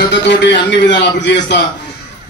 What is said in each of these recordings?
శ్రద్ధతోటి అన్ని విధాలు అభివృద్ధి చేస్తా.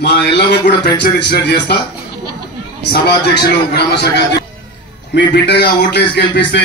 మా ఎల్లమ్మ కూడా పెన్షన్ ఇచ్చినట్టు చేస్తా. సభాధ్యక్షులు, గ్రామ శాఖ అధ్యక్షులు, మీ బిడ్డగా ఓట్లేసి గెలిపిస్తే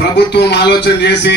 ప్రభుత్వం ఆలోచన చేసి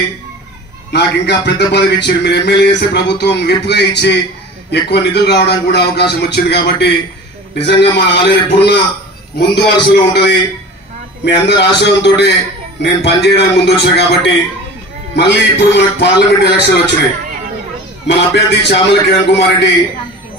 నాకు ఇంకా పెద్ద పదవి ఇచ్చారు. మీరు ఎమ్మెల్యే చేస్తే ప్రభుత్వం విప్పుగా ఇచ్చి ఎక్కువ నిధులు రావడానికి కూడా అవకాశం వచ్చింది. కాబట్టి నిజంగా మా ఆలయం ఎప్పుడున్నా ముందు వరుసలో ఉంటది. మీ అందరి ఆశయంతో నేను పనిచేయడానికి ముందు వచ్చిన కాబట్టి మళ్ళీ ఇప్పుడు మనకు పార్లమెంట్ ఎలక్షన్లు వచ్చినాయి. మన అభ్యర్థి చామల కిరణ్ కుమార్ రెడ్డి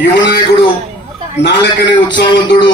యువ నాయకుడు, నా లెక్కనే ఉత్సాహవంతుడు,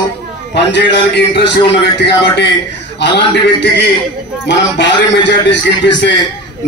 పనిచేయడానికి ఇంట్రెస్ట్ గా ఉన్న వ్యక్తి. కాబట్టి అలాంటి వ్యక్తికి మనం భారీ మెజార్టీ గెలిపిస్తే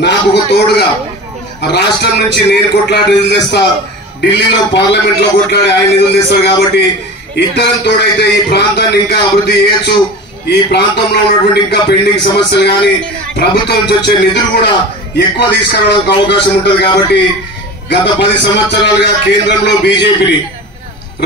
నాకు ఒక తోడుగా రాష్ట్రం నుంచి నేను కొట్లాడి నిధులు తెస్తా, ఢిల్లీలో పార్లమెంట్ లో కొట్లాడి ఆయన నిధులు తెస్తారు. కాబట్టి ఇద్దరం తోడైతే ఈ ప్రాంతాన్ని ఇంకా అభివృద్ధి చేయొచ్చు. ఈ ప్రాంతంలో ఉన్నటువంటి ఇంకా పెండింగ్ సమస్యలు గాని ప్రభుత్వం నుంచి వచ్చే నిధులు కూడా ఎక్కువ తీసుకురావడానికి అవకాశం ఉంటుంది. కాబట్టి గత 10 సంవత్సరాలుగా కేంద్రంలో బీజేపీని,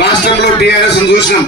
రాష్ట్రంలో టీఆర్ఎస్ చూసినాం.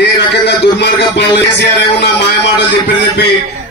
ఏ రకంగా దుర్మార్గ పాలన, కేసీఆర్ ఏమన్నా మాయమాటలు చెప్పి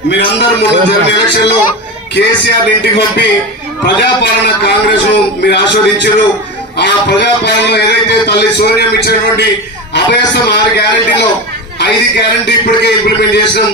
మీరందరూ మొన్న జరిగిన ఎలక్షన్ లో కేసీఆర్ ఇంటికి పంపి ప్రజాపాలన కాంగ్రెస్ ను మీరు ఆస్వాదించారు. ఆ ప్రజాపాలనలో ఏదైతే తల్లి సోనియా ఇచ్చినటువంటి అభయస్థం 6 గ్యారంటీలో 5 గ్యారంటీ ఇప్పటికే ఇంప్లిమెంట్ చేసినాం.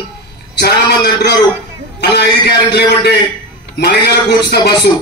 చాలా మంది అంటున్నారు అలా 5 గ్యారంటీలు ఏమంటే మహిళలకు ఉచిత బస్సు.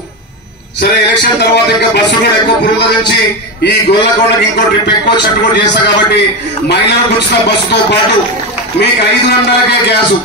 సరే, ఎలక్షన్ తర్వాత ఇంకా బస్సు కూడా ఎక్కువ పునరుద్ధరించి ఈ గొల్లకొండకి ఇంకో ట్రిప్ ఎక్కువ చెట్టు కూడా చేస్తా. కాబట్టి మహిళలకు ఉచిత బస్సుతో పాటు మీకు 500కే గ్యాస్.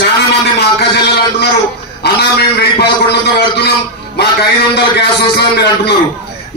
చాలా మంది మా అక్క చెల్లెలు అంటున్నారు, అన్నా మేము 1100 పడుతున్నాం, మాకు 500 గ్యాస్ వస్తుందని మీరు అంటున్నారు.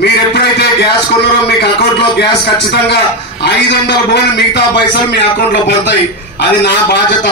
మీరు ఎప్పుడైతే గ్యాస్ కొన్నారో మీకు అకౌంట్ లో గ్యాస్ ఖచ్చితంగా 500 పోని మిగతా పైసలు మీ అకౌంట్ లో పడతాయి. అది నా బాధ్యత.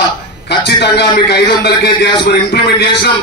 ఖచ్చితంగా మీకు 500కే గ్యాస్ మరి ఇంప్లిమెంట్ చేసినాం.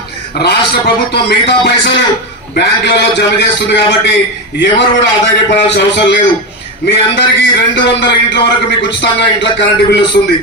రాష్ట్ర ప్రభుత్వం మిగతా పైసలు బ్యాంకులలో జమ చేస్తుంది. కాబట్టి ఎవరు కూడా ఆధారపడాల్సిన అవసరం లేదు. మీ అందరికీ 200 ఇంట్ల వరకు మీకు ఉచితంగా ఇంట్లో కరెంటు బిల్లు వస్తుంది.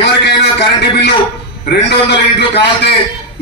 ఎవరికైనా కరెంటు బిల్లు 200 ఇంట్లు కాలితే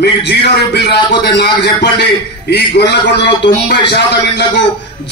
మీకు 0 బిల్ రాకపోతే నాకు చెప్పండి. ఈ గొల్లకొండలో 90% ఇండ్లకు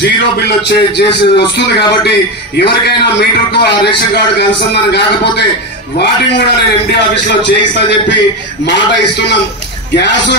0 బిల్ వస్తుంది. కాబట్టి ఎవరికైనా మీటర్ కు ఆ రేషన్ కార్డుకి అనుసంధానం కాకపోతే వాటిని కూడా నేను ఎండీ ఆఫీస్ లో చేయిస్తా చెప్పి మాట ఇస్తున్నాం. గ్యాస్,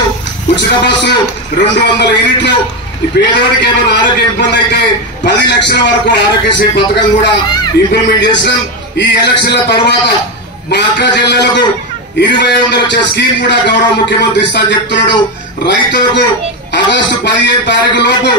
ఉచిత బస్సు, 200 యూనిట్లు. ఈ పేదోడికి ఏమైనా ఆరోగ్య ఇబ్బంది అయితే 10 లక్షల వరకు ఆరోగ్యశ్రీ పథకం కూడా ఇంప్లిమెంట్ చేసినాం. ఈ ఎలక్షన్ల తర్వాత మా అక్క జిల్లాలకు 2500 వచ్చే స్కీమ్ కూడా గౌరవ ముఖ్యమంత్రి ఇస్తా అని చెప్తున్నాడు. రైతులకు ఆగస్టు 15 తారీఖు లోపు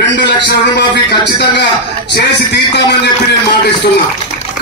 2 లక్షల రుణమాఫీ ఖచ్చితంగా చేసి తీర్తామని చెప్పి నేను మాట ఇస్తున్నా.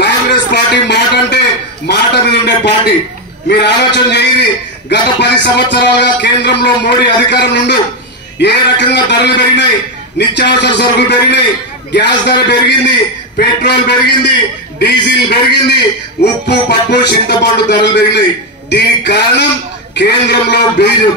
కాంగ్రెస్ పార్టీ మాట అంటే మాట మీద ఉండే పార్టీ. మీరు ఆలోచన చేయండి, గత 10 సంవత్సరాలుగా కేంద్రంలో మోడీ అధికారం నుండి ఏ రకంగా ధరలు పెరిగినాయి, నిత్యావసర సరుకులు పెరిగినాయి, గ్యాస్ ధర పెరిగింది, పెట్రోల్ పెరిగింది, డీజిల్ పెరిగింది, ఉప్పు, పప్పు, చింతపండు ధరలు పెరిగినాయి. దీనికి కారణం కేంద్రంలో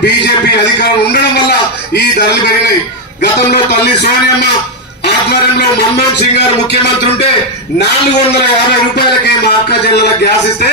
బీజేపీ అధికారం ఉండడం వల్ల ఈ ధరలు పెరిగినాయి. గతంలో తల్లి సోనియమ్మ ఆధ్వర్యంలో మన్మోహన్ సింగ్ గారు ముఖ్యమంత్రి ఉంటే 450 రూపాయలకి మా అక్క జిల్లాల గ్యాస్ ఇస్తే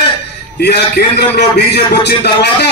ఇలా కేంద్రంలో బీజేపీ వచ్చిన తర్వాత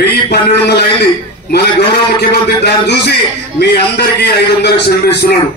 1200 అయింది. మన గౌరవ ముఖ్యమంత్రి దాన్ని చూసి మీ అందరికీ 500 సిలిండర్ ఇస్తున్నాడు.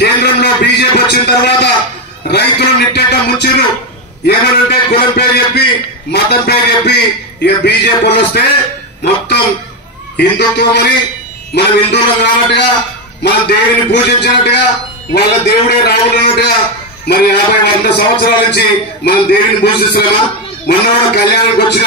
కేంద్రంలో బీజేపీ వచ్చిన తర్వాత రైతులు నిట్టేట ముంచిరు. ఏమనంటే కులం పేరు చెప్పి, మతం పేరు చెప్పి ఇక బీజేపీ వాళ్ళు వస్తే మొత్తం హిందుత్వం అని, మనం హిందువులం కాబట్టిగా, మనం దేవుని పూజించినట్టుగా, వాళ్ళ దేవుడే రాముడు అన్నట్టుగా మరి 50-100 సంవత్సరాల నుంచి మనం దేవుని పూజిస్తున్నామా? మొన్న కూడా కళ్యాణానికి వచ్చిన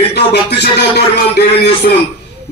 ఎంతో భక్తి శ్రద్ధలతో మనం దేవుని చూస్తున్నాం.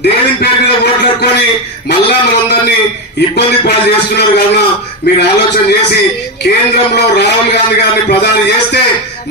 దేవుని పేరు మీద ఓట్లాడుకొని మళ్ళా మనందరినీ ఇబ్బంది పాలు చేస్తున్నారు. కావున మీరు ఆలోచన చేసి కేంద్రంలో రాహుల్ గాంధీ గారిని ప్రధాని చేస్తే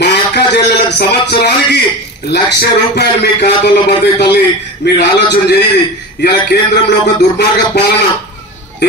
మా అక్క చెల్లెలకు సంవత్సరానికి 1,00,000 రూపాయలు మీ ఖాతాలో పడతాయి. తల్లి, మీరు ఆలోచన చేయండి. ఇలా కేంద్రంలో ఒక దుర్మార్గ పాలన.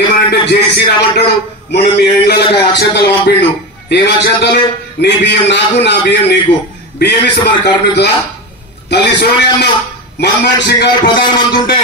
ఏమనంటే జై శ్రీరామ్ అంటాడు. మొన్న మీ ఇళ్లకు అక్షంతలు పంపిండు. ఏం అక్షంతలు? నీ బియ్యం నాకు, నా బియ్యం నీకు. బియ్యం ఇస్తే మనకు కడుపుతుందా? తల్లి సోనియమ్మ, మన్మోహన్ సింగ్ గారు ప్రధానమంత్రి ఉంటే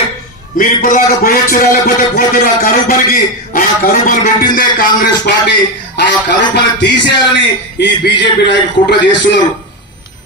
మీరు ఇప్పటిదాకా పోయొచ్చురా, లేకపోతే పోతురా కరువు పనికి. ఆ కరువు పని పెట్టిందే కాంగ్రెస్ పార్టీ. ఆ కరువు పని తీసేయాలని ఈ బీజేపీ నాయకులు కుట్ర చేస్తున్నారు.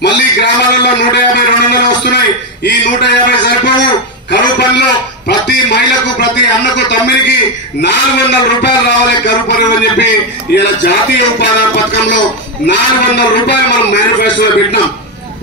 మళ్లీ గ్రామాలలో 150-200 వస్తున్నాయి. ఈ 150 సరిపోవు. కరువు పనిలో ప్రతి మహిళకు, ప్రతి అన్నకు, తమ్మినికి 400 రూపాయలు రావాలి కరువు పని అని చెప్పి ఇలా జాతీయ ఉపాధి పథకంలో 400 రూపాయలు మనం మేనిఫెస్టోలో పెట్టినాం.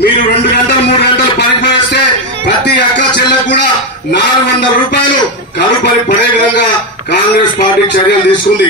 మీరు 2 గంటలు 3 గంటలు పనికి పోయిస్తే ప్రతి అక్క చెల్లెకు కూడా 400 రూపాయలు కడుపని పడే విధంగా కాంగ్రెస్ పార్టీ చర్యలు తీసుకుంది.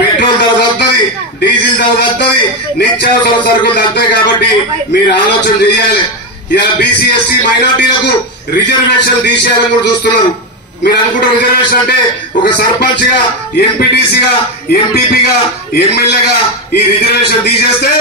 పెట్రోల్ ధర తగ్గుతుంది, డీజిల్ ధర తగ్గుతుంది, నిత్యావసర సరుకులు తగ్గుతాయి. కాబట్టి మీరు ఆలోచన చేయాలి. ఇలా బీసీ ఎస్సీ మైనార్టీలకు రిజర్వేషన్ తీసేయాలని కూడా చూస్తున్నారు. మీరు అనుకుంటారు రిజర్వేషన్ అంటే ఒక సర్పంచ్ గా, ఎంపీటీసీగా, ఎంపీపీగా, ఎమ్మెల్యేగా ఈ రిజర్వేషన్ తీసేస్తే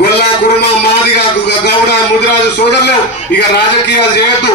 గొల్ల, కుర్మ, మాదిగ, గౌడ, ముదిరాజు సోదరులు ఇక రాజకీయాలు చేయొద్దు.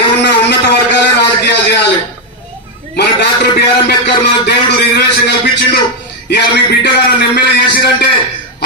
ఏమున్నా ఉన్నత వర్గాలే రాజకీయాలు చేయాలి. మన డాక్టర్ బిఆర్ అంబేద్కర్ మన దేవుడు రిజర్వేషన్ కల్పించిండు. ఇలా మీ బిడ్డగా నన్ను ఎమ్మెల్యే చేసిరంటే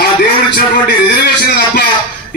ఆ దేవుడు ఇచ్చినటువంటి రిజర్వేషన్ తప్ప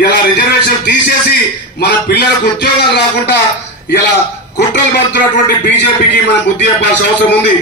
ఇలా రిజర్వేషన్ తీసేసి మన పిల్లలకు ఉద్యోగాలు రాకుండా ఇలా కుట్రలు పడుతున్నటువంటి బీజేపీకి మనం బుద్ధి చెప్పాల్సిన అవసరం ఉంది.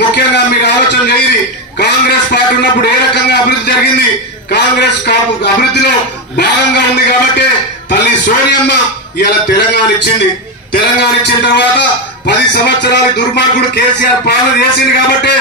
ముఖ్యంగా మీరు ఆలోచన చేయండి. కాంగ్రెస్ పార్టీ ఉన్నప్పుడు ఏ రకంగా అభివృద్ధి జరిగింది? కాంగ్రెస్ అభివృద్ధిలో భాగంగా ఉంది కాబట్టి తల్లి సోనియమ్మ ఇలా తెలంగాణ ఇచ్చింది. తెలంగాణ ఇచ్చిన తర్వాత 10 సంవత్సరాలు దుర్మార్గుడు కేసీఆర్ పాలన చేసింది కాబట్టి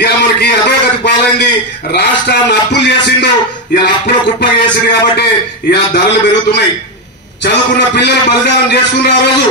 ఇలా మనకి అధోగతి పాలైంది. రాష్ట్రాన్ని అప్పులు చేసిండు, ఇలా అప్పుల కుప్ప చేసింది కాబట్టి ఇలా ధరలు పెరుగుతున్నాయి. చదువుకున్న పిల్లలు బలిదానం చేసుకున్న ఆ రోజు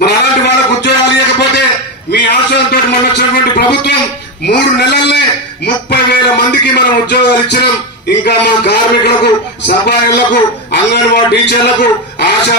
మరి అలాంటి వాళ్ళకు ఉద్యోగాలు ఇవ్వకపోతే మీ ఆశ్రయంతో మనం వచ్చినటువంటి ప్రభుత్వం 3 నెలల్నే 30,000 మందికి మనం ఉద్యోగాలు ఇచ్చినాం. ఇంకా మన కార్మికులకు, సఫాయిలకు, అంగన్వాడీ టీచర్లకు, ఆశా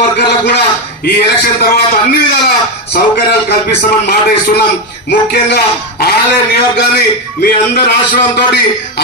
వర్కర్లకు కూడా ఈ ఎలక్షన్ తర్వాత అన్ని విధాల సౌకర్యాలు కల్పిస్తామని మాట ఇస్తున్నాం. ముఖ్యంగా ఆలయ నియోజకాన్ని మీ అందరి ఆశ్రయంతో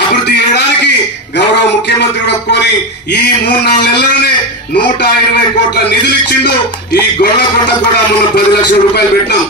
అభివృద్ధి చేయడానికి గౌరవ ముఖ్యమంత్రి కూడా కోరి ఈ 3-4 నెలల్లోనే 120 కోట్ల నిధులు ఇచ్చిండు. ఈ గొల్లకొండ కూడా మనం 10 లక్షల రూపాయలు పెట్టినాం.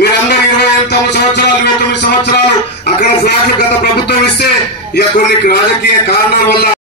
మీరందరూ 29 సంవత్సరాలు 29 సంవత్సరాలు అక్కడ ఫ్లాట్లు గత ప్రభుత్వం ఇస్తే ఇక కొన్ని రాజకీయ కారణాల వల్ల